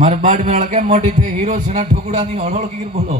मारे बाड़ में लड़के मोटी थे हीरो सुना ठोकुड़ा नहीं हड़ोड़ की बोलो।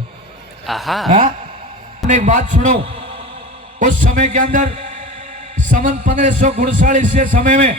आपने एक बात सुनो, उस समय के अंदर सन 1539 के समय में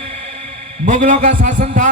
मुगलों का शासन था।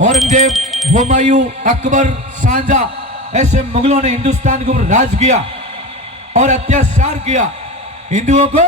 औरंगजेब, हुमायूं, अकबर, शाहजहां ऐसे मुगलों ने हिंदुस्तान के ऊपर राज किया और अत्याचार किया। हिंदुओं को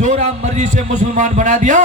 जोरा मर्जी से मुसलमान बना दिया,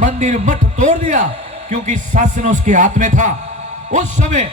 मंदिर मठ तोड़ दिया, क्योंकि शासन उसके हाथ में था। उस समय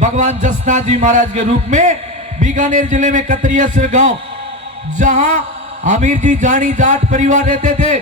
भगवान जसनाथ जी महाराज के रूप में बीकानेर जिले में कतरियासर गांव, जहां आमिर जी जानी जाट परिवार रहते थे,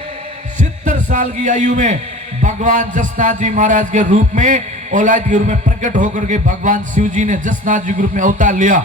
70 साल की आयु में भगवान जसनाथ जी महाराज के रूप में औलाद के रूप में प्रकट होकर के भगवान शिव जी ने जसनाथ जी के रूप में अवतार लिया।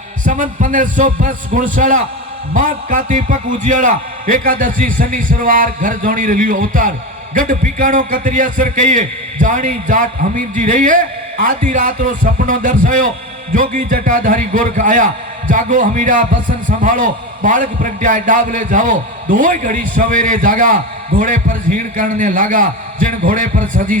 संवत 1510 गुणशाला माघ कातिपक उजियाला एकादशी शनि सरवार घर जोड़ी रलियो अवतार गढ़ बीकाणो कतरियासर कहिए जानी जाट हमीर जी रहिए। आधी रात रो सपनो दर्शायो, जोगी जटाधारी गोरख आया, जागो हमीरा बसन संभालो, बालक प्रगट्याए डाबले जाओ, दोई घड़ी सवेरे जागा, घोड़े पर झीण करने लगा, जिन घोड़े पर सजी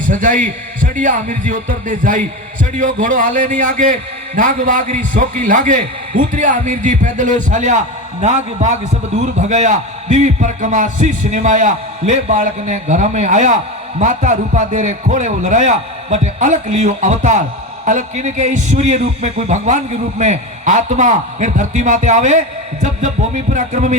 सजाई, सड़िया अमीर जी उतर दे जाई, सड़ियो घोड़ो हाले नहीं आगे, नाग बागरी सोकी लागे, उतरिया अमीर जी पैदल सालिया, नाग बाग सब दूर भगाया, दिवी पर कमा शीश निमाया, ले बालक ने घर में आया, माता रूपा दे रे खोड़े उलराया, बटे अलग लियो अवतार। अलग किने के ईश्वरीय रूप में, कोई भगवान के रूप में आत्मा इन धरती माते आवे। जब जब भूमि पर आक्रमणी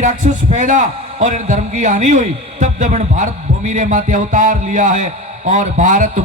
राक्षस पैदा और इन धर्म की हानि हुई, तब जब इन भारत भूमि रे माते अवतार लिया है। और भारत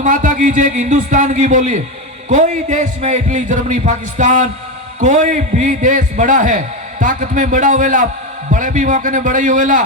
माता की जय, हिंदुस्तान की बोलिए। कोई देश में इटली, जर्मनी, पाकिस्तान, कोई भी देश बड़ा है, ताकत में बड़ा होवेला, बड़े भी मौके ने बड़ा ही होवेला,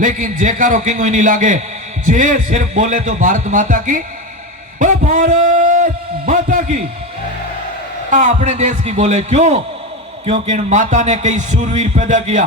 लेकिन जेकारो किंग नहीं लागे। जे सिर्फ बोले तो भारत माता की, भारत माता की, अपने देश की बोले। क्यों? क्योंकि इन माता ने कई सूरवीर पैदा किया,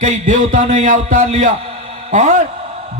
कई देवता ने यहां अवतार लिया, और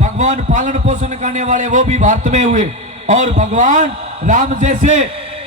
भगवान पालन पोषण करने वाले वो भी भारत में हुए, और भगवान राम जैसे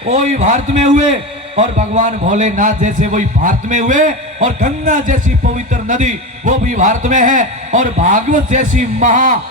वो भी भारत में हुए, और भगवान भोलेनाथ जैसे वही भारत में हुए, और गंगा जैसी पवित्र नदी वो भी भारत में है, और भागवत जैसी महा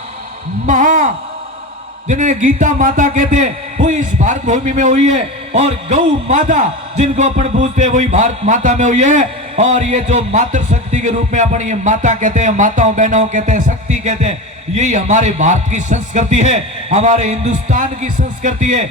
जिन्हें गीता माता कहते हैं वो इस भारत भूमि में हुई है, और गौ माता जिनको अपन पूजते हैं वही भारत माता में हुई है। और ये जो मातृ शक्ति के रूप में अपन ये माता कहते हैं, माताओं बहनों कहते हैं, शक्ति कहते हैं, यही हमारे भारत की संस्कृति है, हमारे हिंदुस्तान की संस्कृति है।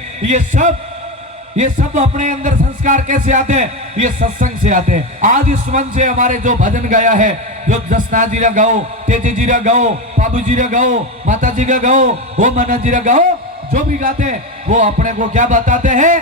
ये सब अपने अंदर संस्कार कैसे आते हैं? ये सत्संग से आते हैं। आज इस मन से हमारे जो भजन गाया है, जो जसनाथ जी रा गाओ, तेजी जी रा गाओ, बाबू जी रा गाओ, माता जी का गाओ, वो मना जी रा गाओ, जो भी गाते हैं वो अपने को क्या बताते हैं?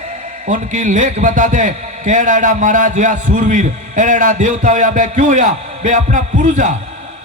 उनकी लेख बताते हैं। केड़ा महाराज या सूरवीर, एड़ा देवता हो या बे क्यों या बे अपना पुरुजा,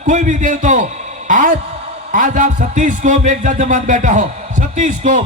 कोई भी देवता हो। आज आप सतीश को एक जमात बैठा हो, सतीश को,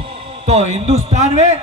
तो हिंदुस्तान में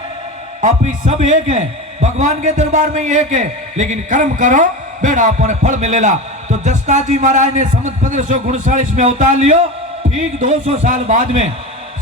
अभी सब एक है, भगवान के दरबार में ही एक है, लेकिन कर्म करो बेड़ा अपन फल मिलेला। तो जसनाथ जी महाराज ने संवत 1539 में अवतार लियो। ठीक 200 साल बाद में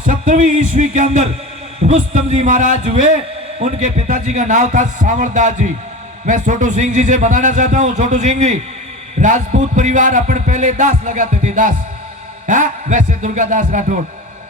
17वीं ईस्वी के अंदर रुस्तम जी महाराज हुए। उनके पिताजी का नाम था सावरदास जी। मैं छोटू सिंह जी से बताना चाहता हूँ, छोटू सिंह जी राजपूत परिवार अपन पहले दास लगाते थे, दास है, वैसे दुर्गादास राठौड़।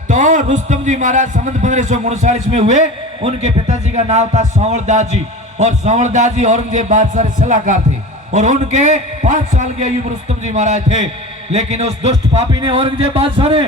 तो रुस्तम जी महाराज संवत 1539 में हुए। उनके पिताजी का नाम था संवरदास जी, और संवरदास जी औरंगजेब बादशाह सलाहकार थे, और उनके 5 साल की आयु में रुस्तम जी महाराज थे। लेकिन उस दुष्ट पापी ने, औरंगजेब बादशाह ने,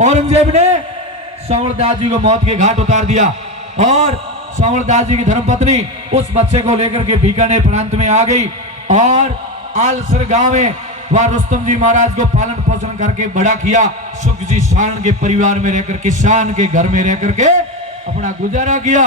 औरंगजेब ने संवरदास जी को मौत के घाट उतार दिया, और संवरदास जी की धर्मपत्नी उस बच्चे को लेकर के बीकानेर प्रांत में आ गई, और आलसर गांव में वह रुस्तम जी महाराज को पालन पोषण करके बड़ा किया। सुख जी शान के परिवार में रहकर, किसान के घर में रहकर के अपना गुजारा किया,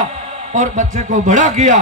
और बच्चे को बड़ा किया।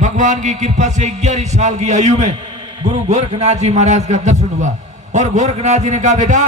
भगवान की कृपा से 11 साल की आयु में गुरु गोरखनाथ जी महाराज का दर्शन हुआ, और गोरखनाथ जी ने कहा, बेटा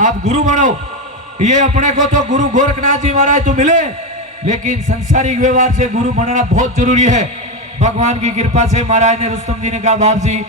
आप गुरु बनो। ये अपने को तो गुरु गोरखनाथ जी महाराज तो मिले, लेकिन संसारिक व्यवहार से गुरु बनना बहुत जरूरी है। भगवान की कृपा से महाराज ने, रुस्तम जी ने कहा, बाप जी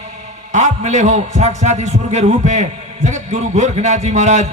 आप मिले हो, साक्षात ईश्वर के रूप है जगत गुरु गोरखनाथ जी महाराज,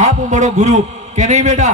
आप बड़ो गुरु के नहीं बेटा,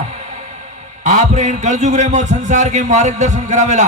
आपने इन कलयुग रे मो संसार के मार्गदर्शन करावेला,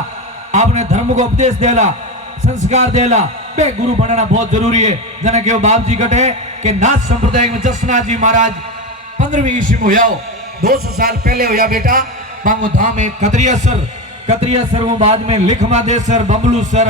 आपने धर्म को उपदेश देला, संस्कार देला, बे गुरु बनना बहुत जरूरी है। जने के बाप जी कटे के नाथ संप्रदाय में जसनाथ जी महाराज 15वीं ईस्वी में हुआ, 200 साल पहले हुआ बेटा। बांगो धाम है कतरिया सर वो बाद में लिख मा दे सर बबलू सर